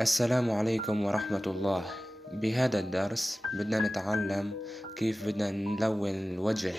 السلام عليكم ورحمة الله. بهذا الدرس بدنا نتعلم كيف بدنا نلون الوجه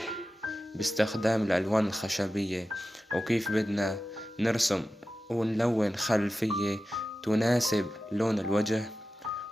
باستخدام الألوان الخشبية، وكيف بدنا نرسم ونلون خلفية تناسب لون الوجه،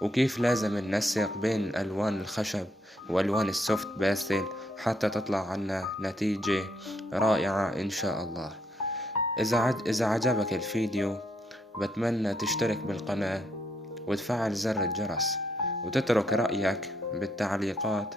وكيف لازم ننسق بين ألوان الخشب وألوان السوفت باستل حتى تطلع عنا نتيجة رائعة إن شاء الله. إذا عجبك الفيديو بتمنى تشترك بالقناة وتفعل زر الجرس وتترك رأيك بالتعليقات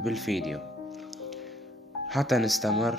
بالفيديو حتى نستمر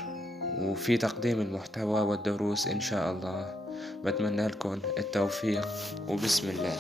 وفي تقديم المحتوى والدروس إن شاء الله. بتمنى لكم التوفيق وبسم الله.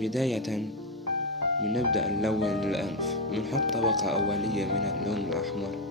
بداية بنبدأ نلون الأنف، بنحط طبقة أولية من اللون الأحمر.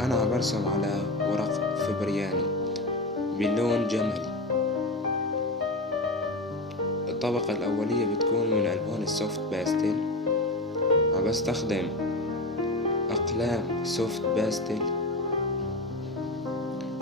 أنا عم برسم على ورق فبرياني بلون جملي. الطبقة الأولية بتكون من ألوان السوفت باستل. عم بستخدم أقلام سوفت باستل،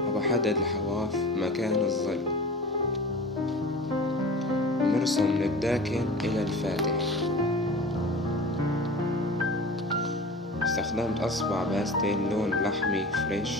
وبحدد الحواف مكان الظل. نرسم من الداكن إلى الفاتح. استخدمت أصبع باستل لون لحمي فريش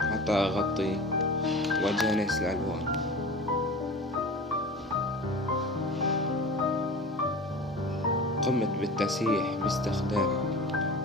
حتى أغطي وأجانس الألوان. قمت بالتسييح باستخدام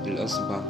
الإصبع.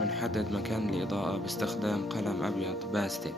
منحدد مكان الإضاءة باستخدام قلم أبيض باستل.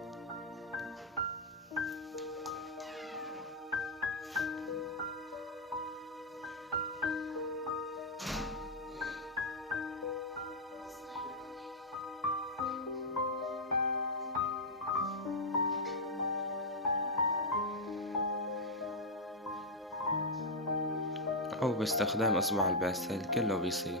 أو باستخدام إصبع الباستل كله بيصير.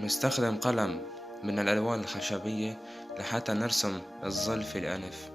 نستخدم قلم من الألوان الخشبية لحتى نرسم الظل في الأنف.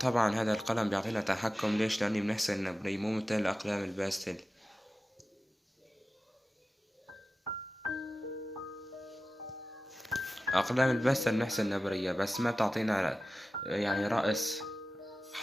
طبعا هذا القلم بيعطينا تحكم. ليش؟ لأني بنحسن نبري مو مثل أقلام الباستل. أقلام الباستل نحسن نبرية بس ما بتعطينا يعني رأس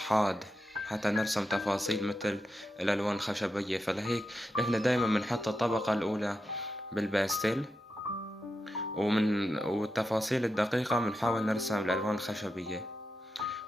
حاد حتى نرسم تفاصيل مثل الألوان الخشبية. فلهيك نحن دايما بنحط الطبقة الأولى بالباستل، والتفاصيل الدقيقة بنحاول نرسم الألوان الخشبية.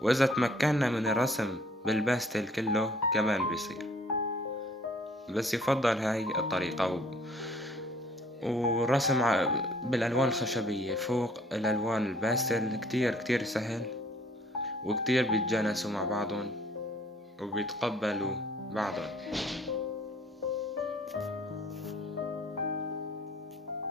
وإذا تمكنا من الرسم بالباستل كله كمان بيصير، بس يفضل هاي الطريقة. والرسم بالألوان الخشبية فوق الألوان الباستل كتير كتير سهل، وكتير بيتجانسوا مع بعضهم وبيتقبلوا بعضهم.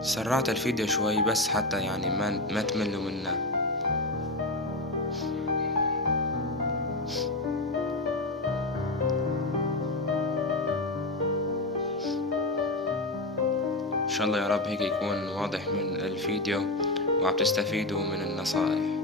سرعت الفيديو شوي بس حتى يعني ما تملوا منا. إن شاء الله يا رب هيك يكون واضح من الفيديو وعم تستفيدوا من النصائح.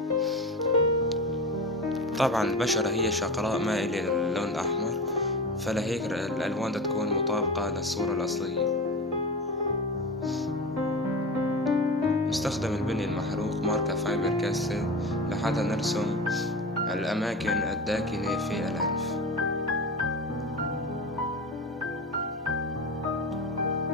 طبعا البشرة هي شقراء مائلة للون الأحمر، فلهيك الألوان تكون مطابقة للصورة الأصلية. نستخدم البني المحروق ماركة فايبر كاستل لحتى نرسم الأماكن الداكنة في الأنف.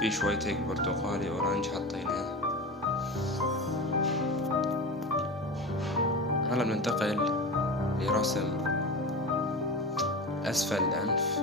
في شوية هيك برتقالي أورانج حطيناه. هلا بننتقل لرسم أسفل الأنف.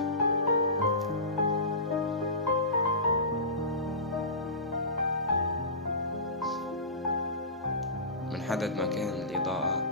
بنحدد مكان الإضاءة.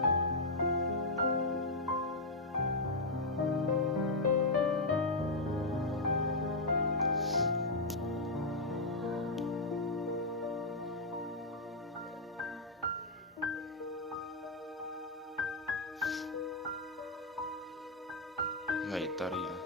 بهاي الطريقة.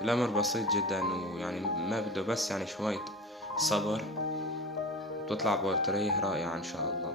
الأمر بسيط جدا، ويعني ما بده بس يعني شوية صبر، تطلع بورتريه رائعة إن شاء الله.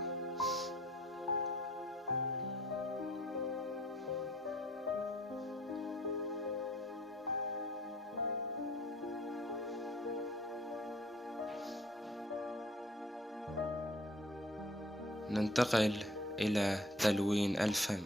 ننتقل إلى تلوين الفم.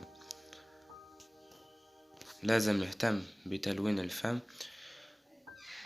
لازم نهتم بتلوين الفم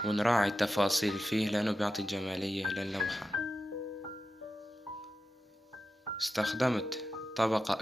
ونراعي التفاصيل فيه لأنه بيعطي جمالية للوحة. استخدمت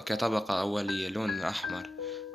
كطبقة أولية لون الأحمر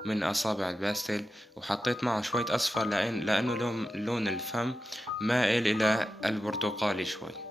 من أصابع الباستيل، وحطيت معه شوية أصفر لأنه لون الفم مائل إلى البرتقالي شوي.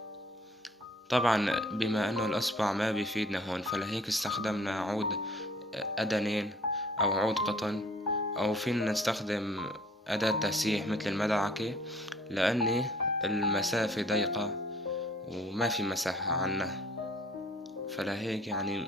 طبعا بما أنه الأصبع ما بيفيدنا هون، فلهيك استخدمنا عود أدنين أو عود قطن، أو فينا نستخدم أداة تسييح مثل المدعكة، لأني المسافة ضيقة وما في مساحة عنا، فلهيك يعني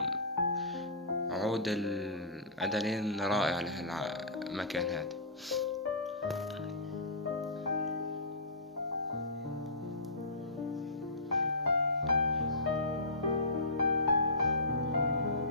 عود الأدنين رائع لهالمكان هذا.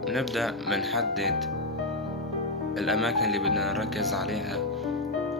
نبدأ منحدد الأماكن اللي بدنا نركز عليها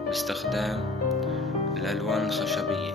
باستخدام الألوان الخشبية.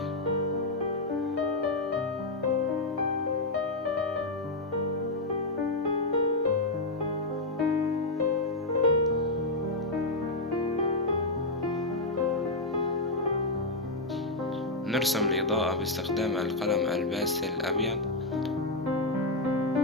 نرسم الإضاءة باستخدام القلم الباستل الأبيض.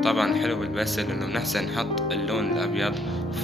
طبعا حلو بالباستل إنه بنحسن نحط اللون الأبيض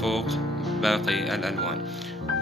فوق باقي الألوان.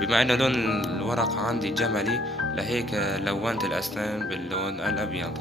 بما إنه لون الورق عندي جملي، لهيك لونت الأسنان باللون الأبيض.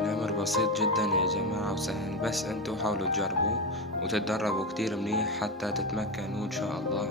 الأمر بسيط جدا يا جماعة وسهل، بس انتوا حاولوا تجربوا وتتدربوا كتير منيح حتى تتمكنوا إن شاء الله،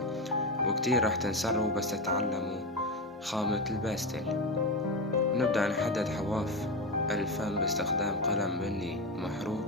وكتير راح تنسروا بس تتعلموا خامة الباستل. نبدأ نحدد حواف الفم باستخدام قلم بني محروق.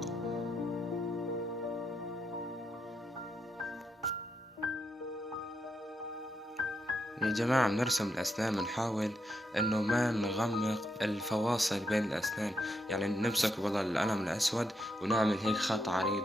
يا جماعة بنرسم الأسنان بنحاول إنه ما نغمق الفواصل بين الأسنان، يعني نمسك والله القلم الأسود ونعمل هيك خط عريض،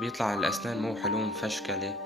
بيطلع الأسنان مو حلو مفشكلة،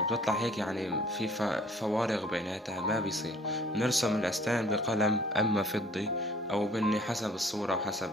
وبتطلع هيك يعني في فوارغ بيناتها، ما بيصير. نرسم الأسنان بقلم أما فضي أو بني حسب الصورة وحسب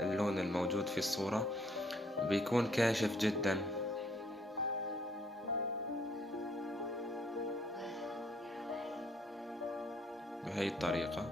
اللون الموجود في الصورة، بيكون كاشف جدا بهي الطريقة.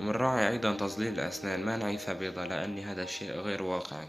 ومنراعي أيضا تظليل الأسنان، ما نعيثها بيضة لأن هذا شيء غير واقعي،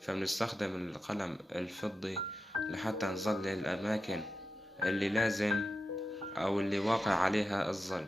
فبنستخدم القلم الفضي لحتى نظلل الأماكن اللي لازم أو اللي واقع عليها الظل.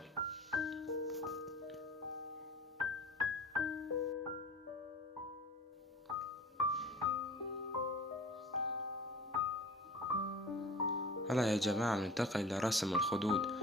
هلا يا جماعة ننتقل لرسم الخدود.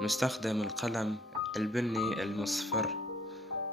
نستخدم القلم البني المصفر،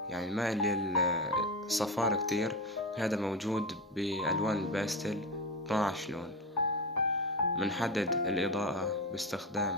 يعني ما اللي الصفار كتير، هذا موجود بألوان الباستل 12 لون. منحدد الإضاءة باستخدام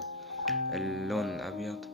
اللون الأبيض،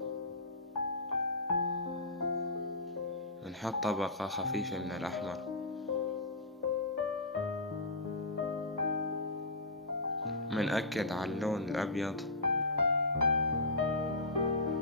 منحط طبقة خفيفة من الأحمر، منأكد على اللون الأبيض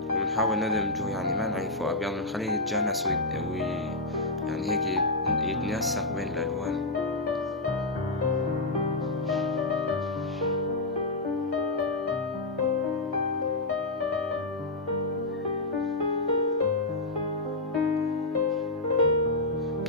ومنحاول ندمجه، يعني ما نعيفه أبيض، منخليه يتجانس يعني هيك يتنسق بين الألوان.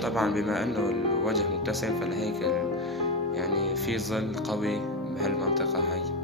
طبعا بما انه الوجه مبتسم فلهيك يعني في ظل قوي بهالمنطقة هاي.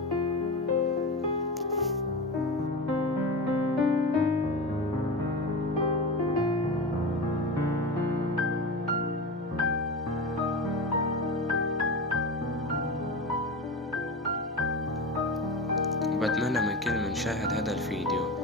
وبتمنى من كل من شاهد هذا الفيديو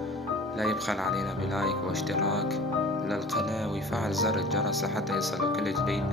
لا يبخل علينا بلايك واشتراك للقناة ويفعل زر الجرس لحتى يصله كل جديد،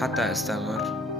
حتى استمر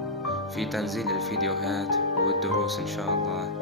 في تنزيل الفيديوهات والدروس إن شاء الله.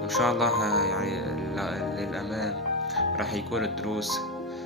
وإن شاء الله يعني للأمام راح يكون الدروس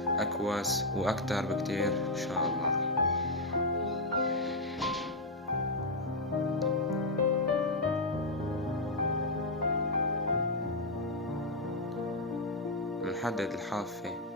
أكوس وأكتر بكتير إن شاء الله. بنحدد الحافة.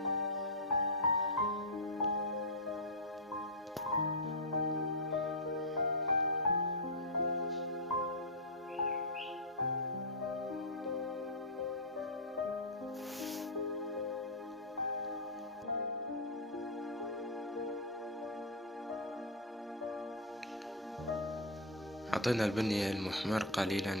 حطينا البنية المحمر قليلا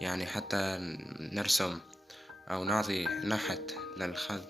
يعني حتى نرسم أو نعطي نحت للخد.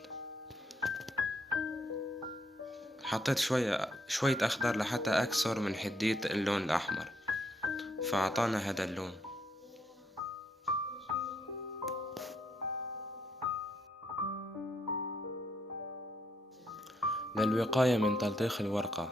حطيت شوية أخضر لحتى أكسر من حدية اللون الأحمر، فأعطانا هذا اللون. للوقاية من تلطيخ الورقة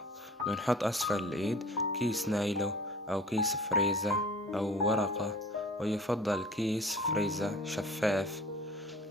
بنحط أسفل الإيد كيس نايلو أو كيس فريزة أو ورقة، ويفضل كيس فريزة شفاف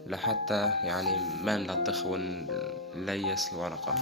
لحتى يعني ما نلطخ ونليس الورقة.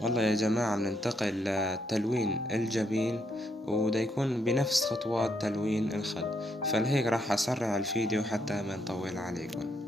والله يا جماعة بننتقل لتلوين الجبين، وده يكون بنفس خطوات تلوين الخد، فلهيك راح أسرع الفيديو حتى ما نطول عليكم.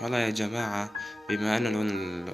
هلا يا جماعة، بما أن لون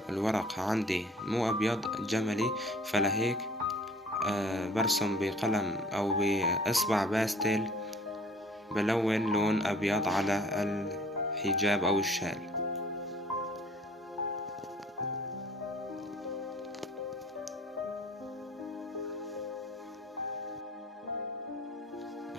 الورق عندي مو أبيض جملي، فلهيك برسم بقلم أو بإصبع باستيل، بلون لون أبيض على الحجاب أو الشال.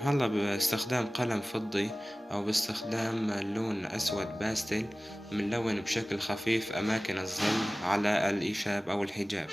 هلا باستخدام قلم فضي أو باستخدام لون أسود باستيل بنلون بشكل خفيف أماكن الظل على الإيشاب أو الحجاب.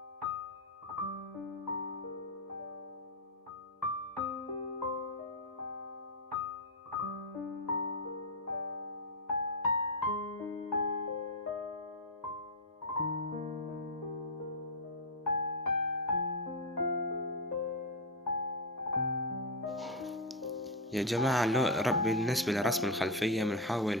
يا جماعة بالنسبة لرسم الخلفية بنحاول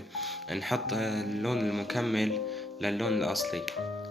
نحط اللون المكمل للون الأصلي.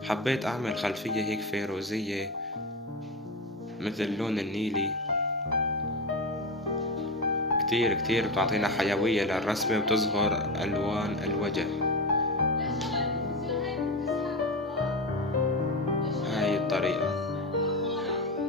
حبيت أعمل خلفية هيك فيروزية مثل اللون النيلي، كتير كتير بتعطينا حيوية للرسمة وتظهر ألوان الوجه. هاي الطريقة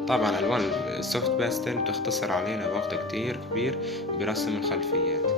طبعا ألوان السوفت باستل بتختصر علينا وقت كتير كبير برسم الخلفيات.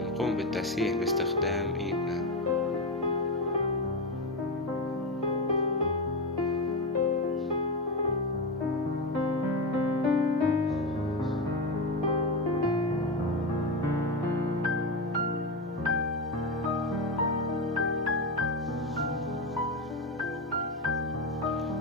نقوم بالتسييح باستخدام إيدنا.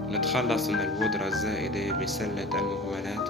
نتخلص من البودرة الزائدة بسلة المهولات.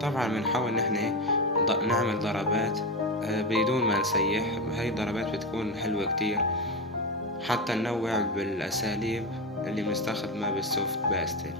طبعا بنحاول نحن نعمل ضربات بدون ما نسيح. هاي الضربات بتكون حلوة كتير حتى ننوع بالأساليب اللي بنستخدمها بالسوفت باستل.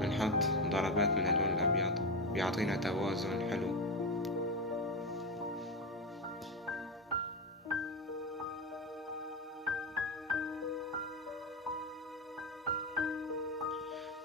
بنحط ضربات من اللون الأبيض بيعطينا توازن حلو.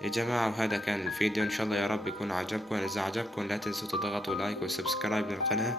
يا جماعة، وهذا كان الفيديو، إن شاء الله يا رب يكون عجبكم. إذا عجبكم لا تنسوا تضغطوا لايك وسبسكرايب للقناة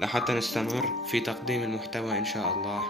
لحتى نستمر في تقديم المحتوى إن شاء الله.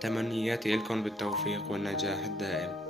تمنياتي لكم بالتوفيق والنجاح الدائم.